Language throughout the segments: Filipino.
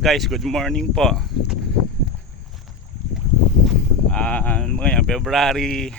guys, good morning po. Ngayon, February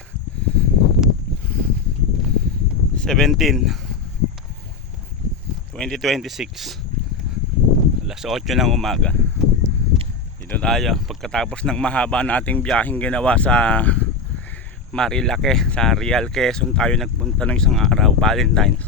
17, 2026, alas 8 ng umaga. Dito tayo pagkatapos ng mahaba nating biyaheng ginawa sa Marilake, sa Real Quezon. Tayo nagpunta ng isang araw, Valentine's.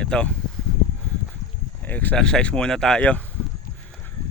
Ito, exercise muna tayo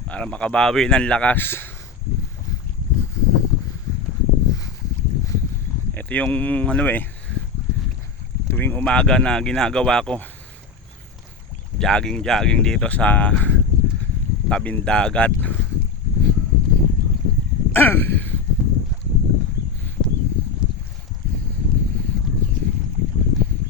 para makabawi ng lakas. Ito yung tuwing umaga na ginagawa ko, jogging dito sa tabing dagat.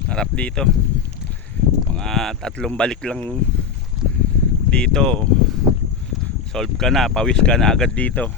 Harap dito, mga 3 balik lang dito, solve ka na, pawis ka na agad dito.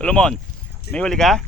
Solomon, may huli ka?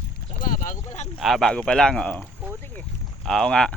Bago pa lang. Bago pa lang, oo. Puting eh. Oo nga.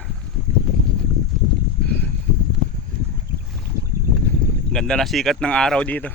Ganda na sikat ng araw dito.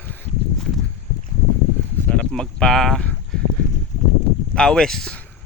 Sarap magpa-awes,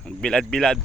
magbilad-bilad.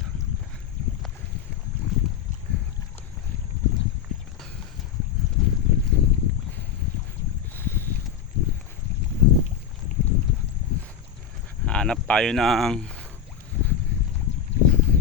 Hanap tayo ng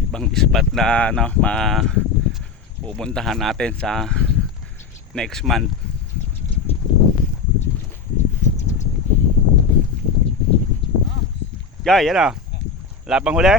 ibang spot na pupuntahan natin sa next month. Jay, yan na. Wala pang huli?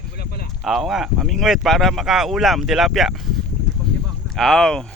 Simula pala. Oo nga, mamingwit para makaulam, tilapia. Oo.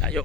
Ayo.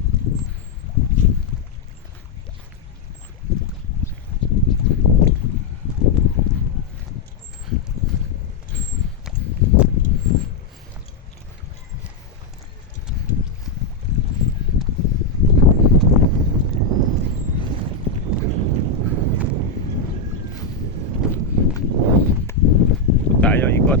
Tayo ikot.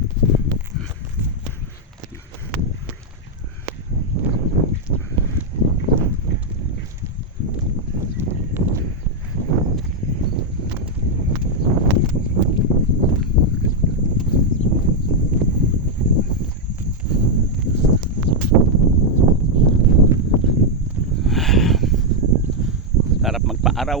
Sarap magpa-araw,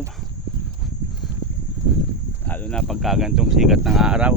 lalo na pagkagantong sikat ng araw.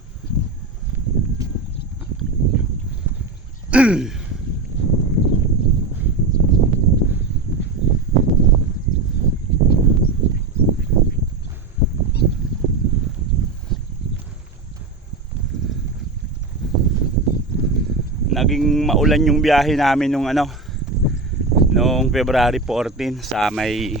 Naging maulan yung biyahe namin nung February 14 sa may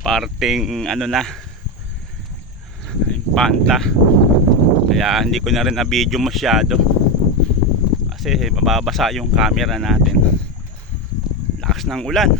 parting Panta. Kaya hindi ko na rin na video masyado kasi mababasa yung camera natin. Lakas ng ulan.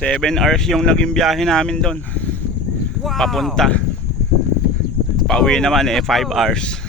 7 hours yung naging biyahe namin doon. Papunta. Pauwi naman 5 hours.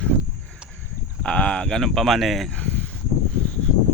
Ganun pa man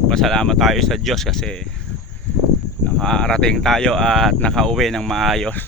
pasalamat tayo sa Diyos kasi nakarating tayo at nakauwi ng maayos.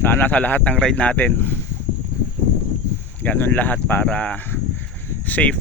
Sana sa lahat ng ride natin ganun lahat para safe.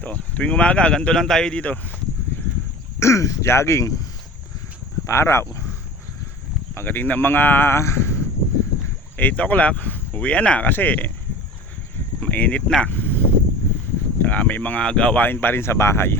Ito, tuwing umaga ganito lang tayo dito. Jogging paraw. Pagdating ng mga 8 o'clock uwi na kasi mainit na. Saka may mga gawain pa rin sa bahay.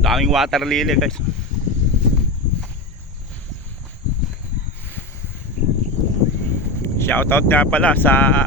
Daming water lily guys. Shoutout nga pala sa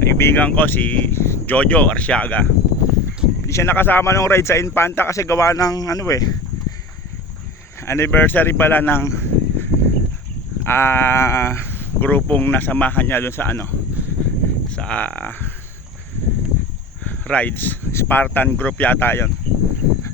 kaibigan ko si Jojo Arsiaga. Hindi siya nakasama ng ride sa Infanta kasi gawa ng anniversary pala ng grupong nasamahan niya dun sa sa rides. Spartan group yata yon.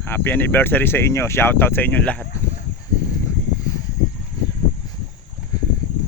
Happy anniversary sa inyo. Shoutout sa inyo lahat.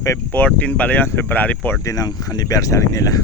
Feb 14 pala yan. February 14 ang anniversary nila.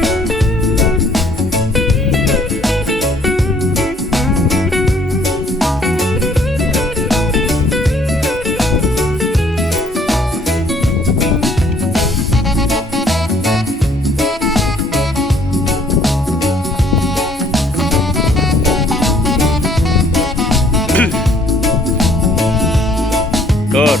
Tur.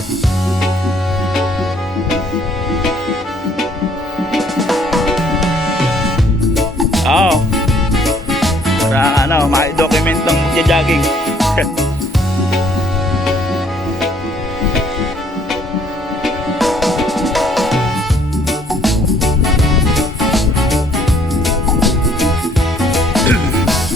Para ma-document ng jogging.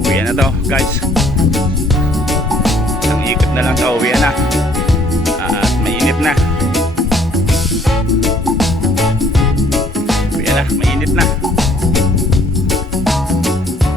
Uwi na to, guys. Ang ikot na lang sa uwi na. At mainit na. Mainit na.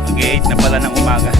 Mag-8 na pala ng umaga.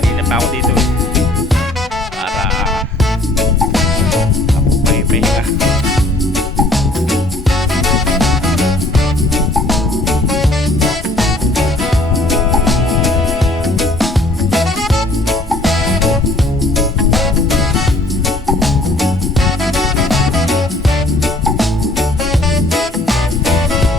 Hindi na pa ako dito para pahipahinga.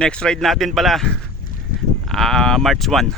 Next ride natin pala March 1.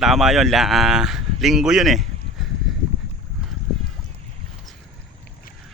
Tama yun, linggo yun eh.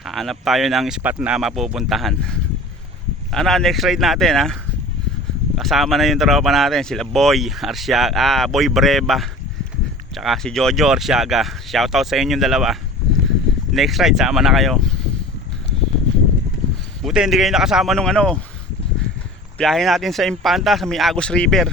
Hanap tayo ng spot na mapupuntahan. Sana next ride natin ha. Kasama na yung tropa natin, sila Boy Arsiaga, Boy Breva, tsaka si Jojo Arsiaga. Shoutout sa inyong dalawa. Next ride sama na kayo. Buti hindi kayo nakasama nung biyahe natin sa Impanta sa may Agus River.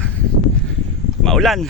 Maulan.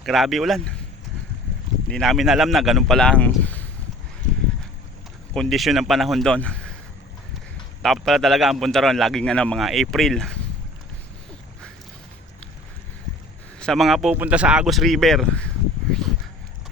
Grabe ulan. Hindi namin alam na ganun pala ang kondisyon ng panahon doon. Dapat pala talaga ang punta ron laging mga April. Sa mga pupunta sa Agus River,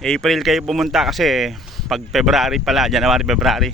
April kayo pumunta kasi pag February pala, January, February,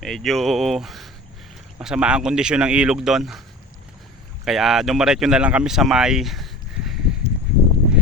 medyo masama ang kondisyon ng ilog doon. Kaya dumiretso na lang kami sa may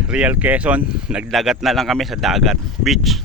Real Quezon. Nagdagat na lang kami sa dagat beach.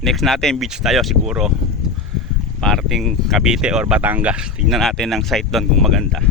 Next natin beach tayo siguro parting Cavite or Batangas. Tingnan natin ang site doon kung maganda.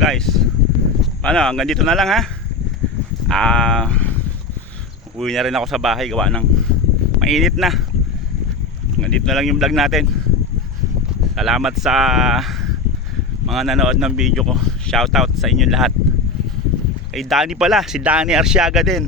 Guys, hanggang dito na lang ha. Uwi na rin ako sa bahay gawa ng mainit na. Hanggang dito na lang yung vlog natin. Salamat sa mga nanood ng video ko. Shoutout sa inyong lahat. Kay Danny pala, si Danny Arsiaga din.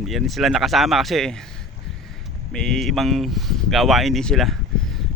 Hindi rin sila nakasama kasi may ibang gawain din sila.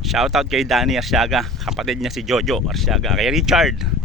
Shoutout kay Danny Arsiaga, kapatid niya si Jojo Arsiaga. Kay Richard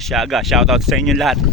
Arsiaga, shoutout sa inyong lahat.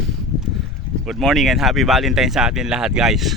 Good morning and happy Valentine's sa atin lahat guys.